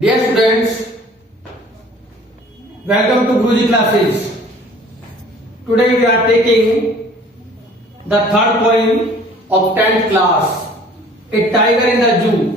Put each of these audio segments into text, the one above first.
Dear students, welcome to Guruji classes. Today we are taking the third poem of 10th class, A Tiger in the Zoo,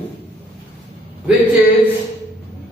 which is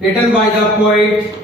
written by the poet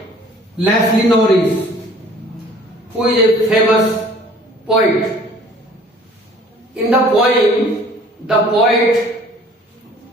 Leslie Norris, who is a famous poet. In the poem, the poet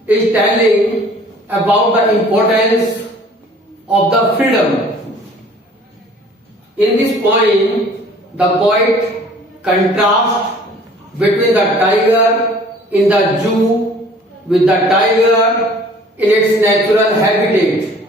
is telling about the importance of the freedom. In this poem, the poet contrasts between the tiger in the zoo with the tiger in its natural habitat.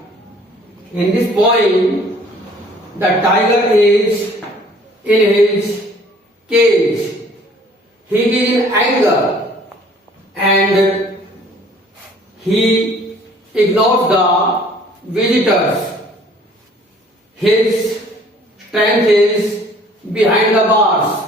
In this poem, the tiger is in his cage. He is in anger and he ignores the visitors. His strength is behind the bars.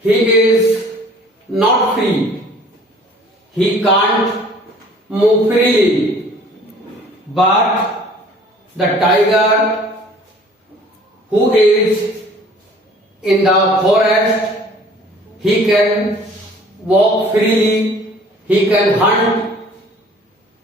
He is not free. He can't move freely. But the tiger who is in the forest, he can walk freely. He can hunt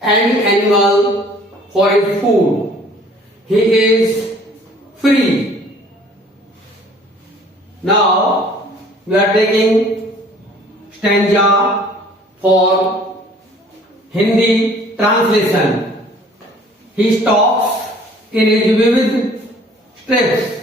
any animal for his food. He is free. Now we are taking stanza for Hindi translation. He stalks in his vivid steps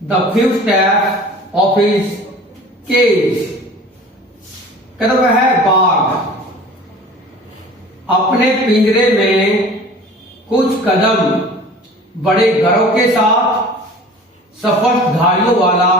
the few steps of his cage. कहता वह है बाघ अपने पिंजरे में कुछ कदम बड़े गौरव के साथ स्पष्ट धारियों वाला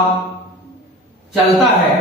चलता है।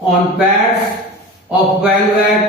On pads of velvet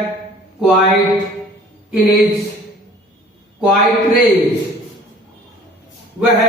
quiet in his quiet rage. वह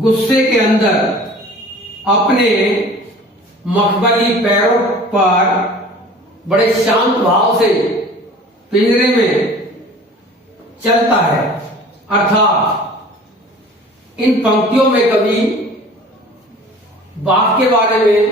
गुस्से के अंदर अपने मखमली पैरों पर बड़े शांत भाव से पिंजरे में चलता है। अर्थात इन पंक्तियों में कवि बाघ के बारे में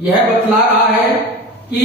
यह बतला रहा है कि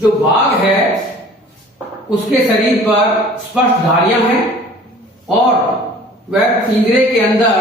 जो बाघ है उसके शरीर पर स्पष्ट धारियां हैं और वह पिंजरे के अंदर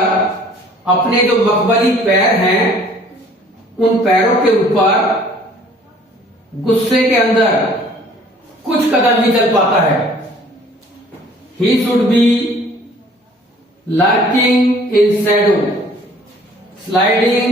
अपने जो मखमली पैर हैं उन पैरों के ऊपर गुस्से के अंदर कुछ कदम ही चल पाता है। He should be lurking in shadow, sliding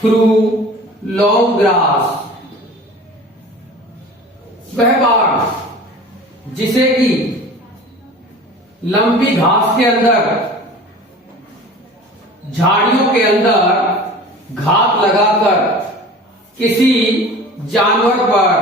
through long grass. वह बाघ जिसे कि लंबी घास के अंदर झाड़ियों के अंदर घात लगाकर किसी जानवर पर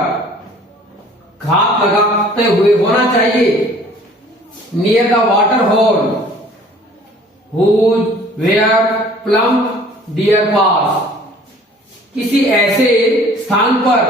घात लगाते हुए होना चाहिए। Near the water hole whose where plump deer pass. किसी ऐसे स्थान पर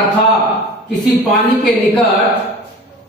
अर्थात किसी पानी के निकट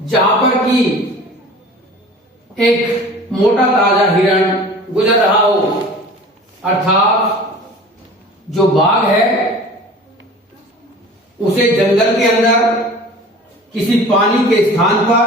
जहां पर कि एक मोटा ताजा हिरण गुजर रहा हो। अर्थात जो बाघ है उसे जंगल के अंदर किसी पानी के स्थान पर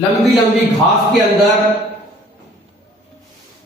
लंबी लंबी घास के अंदर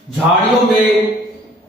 झाड़ियों में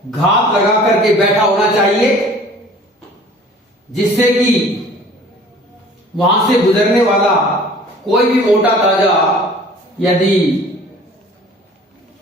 घात लगा करके बैठा होना चाहिए, जिससे कि वहां से गुजरने वाला कोई भी मोटा ताजा यदि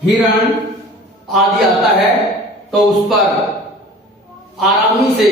हिरण आदि आता है तो उस पर आरामी से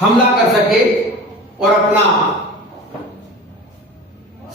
हमला कर सके और अपना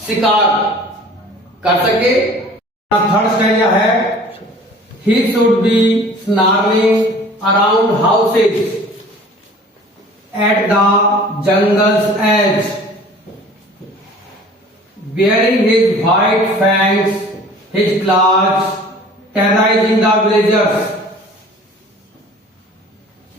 शिकार कर सके। थर्ड स्टेंजा है he should be snarling around houses at the jungle's edge, bearing his white fangs, his claws, terrorizing the villagers.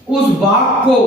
उस बाघ को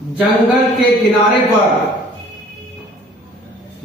जंगल के किनारे पर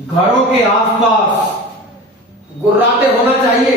घरों के आसपास गुर्राते होना चाहिए।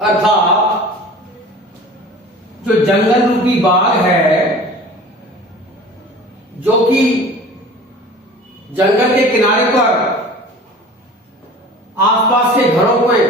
अर्थात जो जंगल रूपी बाग है, जो कि जंगल के किनारे पर आसपास के घरों में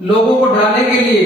लोगों को डराने के लिए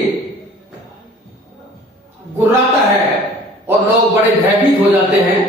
गुर्राता है और लोग बड़े भयभीत हो जाते हैं,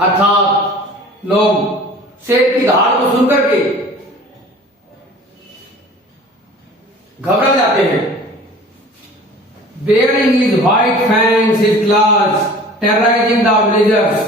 अर्थात लोग शेर की दहाड़ को सुनकर के घबरा जाते हैं। Bearing his white fangs, his claws, terrorizing the villagers.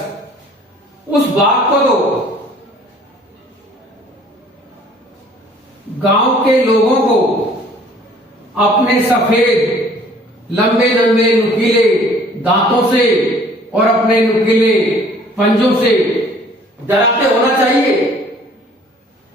उस बाघ को तो गांव के लोगों को अपने सफेद लंबे लंबे नुकीले दांतों से और अपने नुकीले पंजों से डराते होना चाहिए।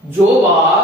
जो बाघ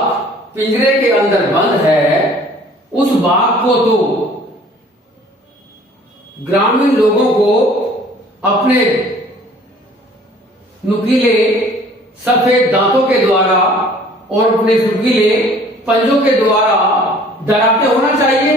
पिंजरे के अंदर बंद है, उस बाघ को तो ग्रामीण लोगों को अपने नुकीले सफेद दांतों के द्वारा और अपने नुकीले पंजों के द्वारा डराते होना चाहिए।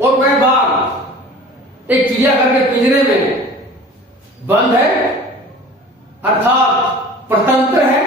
और वह बाघ एक चिड़ियाघर के पिंजरे में बंद है, अर्थात स्वतंत्र है।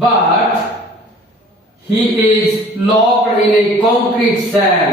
But he is locked in a concrete cell.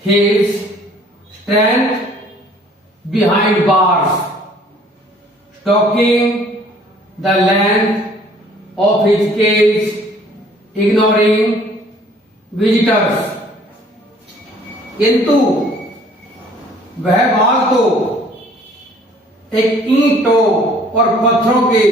His strength behind bars, stalking the length of his cage, ignoring visitors. किंतु वह बाघ तो एक ईंटों और पत्थरों के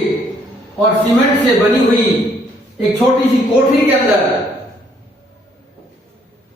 और सीमेंट से बनी हुई एक छोटी सी कोठरी के अंदर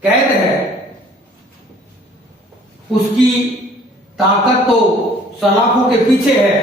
कैद है। उसकी ताकत तो सलाखों के पीछे है।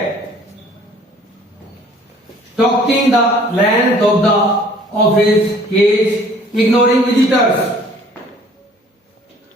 Stalking the length of his cage, ignoring visitors.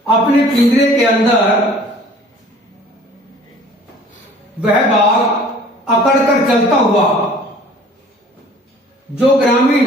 अपने पिंजरे के अंदर वह बाघ अकड़कर चलता हुआ जो ग्रामीण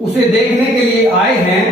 उसे देखने के लिए आए हैं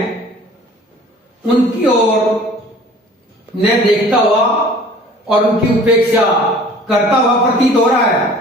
उनकी ओर न देखता हुआ और उनकी उपेक्षा करता हुआ प्रतीत हो रहा है।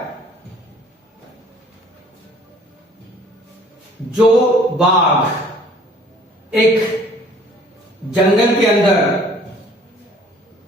जो बाघ एक जंगल के अंदर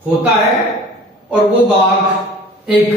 होता है और वो बाघ एक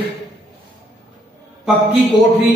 पक्की कोठरी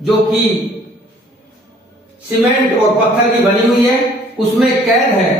जो कि सीमेंट और पत्थर की बनी हुई है उसमें कैद है,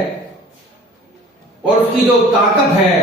और उसकी जो ताकत है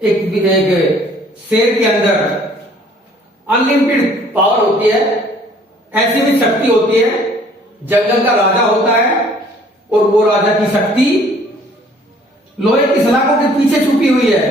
एक शेर के अंदर अनलिमिटेड पावर होती है, ऐसी भी शक्ति होती है। जंगल का राजा होता है और वो राजा की शक्ति लोहे की सलाखों के पीछे छुपी हुई है।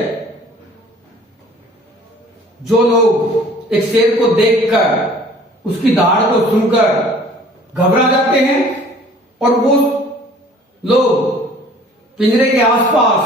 जो लोग एक शेर को देखकर उसकी दहाड़ को सुनकर घबरा जाते हैं और वो लोग पिंजरे के आसपास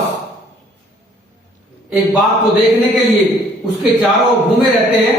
एक बाघ को देखने के लिए उसके चारों ओर घूमे रहते हैं,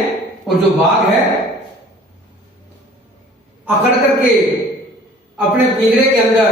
और जो बाघ है अकड़ करके अपने पिंजरे के अंदर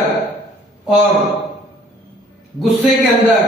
और गुस्से के अंदर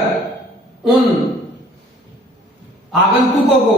उन आगंतुकों को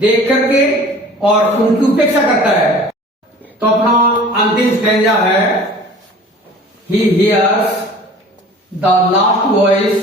देख करके और उनकी उपेक्षा करता है। तो अपना अंतिम स्टैंजा है, he hears the last voice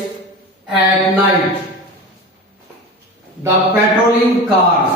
at night, the patrolling cars.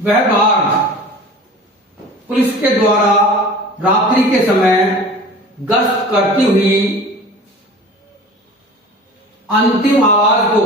वह बाघ पुलिस के द्वारा रात्रि के समय गश्त करती हुई अंतिम आवाज को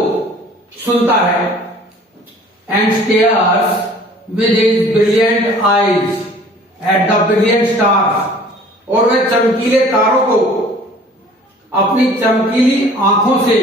सुनता है, and stares with his brilliant eyes at the brilliant stars. और वह चमकीले तारों को अपनी चमकीली आंखों से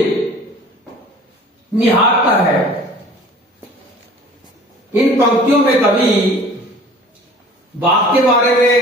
निहारता है। इन पंक्तियों में कवि बाघ के बारे में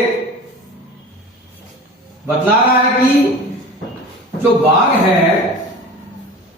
बतला रहा है कि जो बाघ है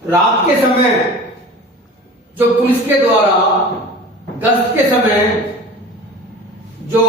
रात के समय जो पुलिस के द्वारा गश्त के समय जो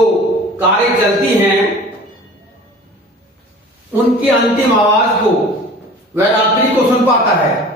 कारें चलती हैं उनकी अंतिम आवाज को वह रात्रि को सुन पाता है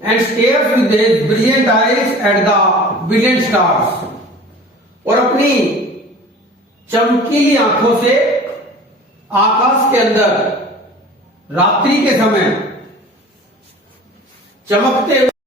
and stairs with his brilliant eyes at the brilliant stars, और अपनी चमकीली आंखों से आकाश के अंदर रात्रि के समय चमकते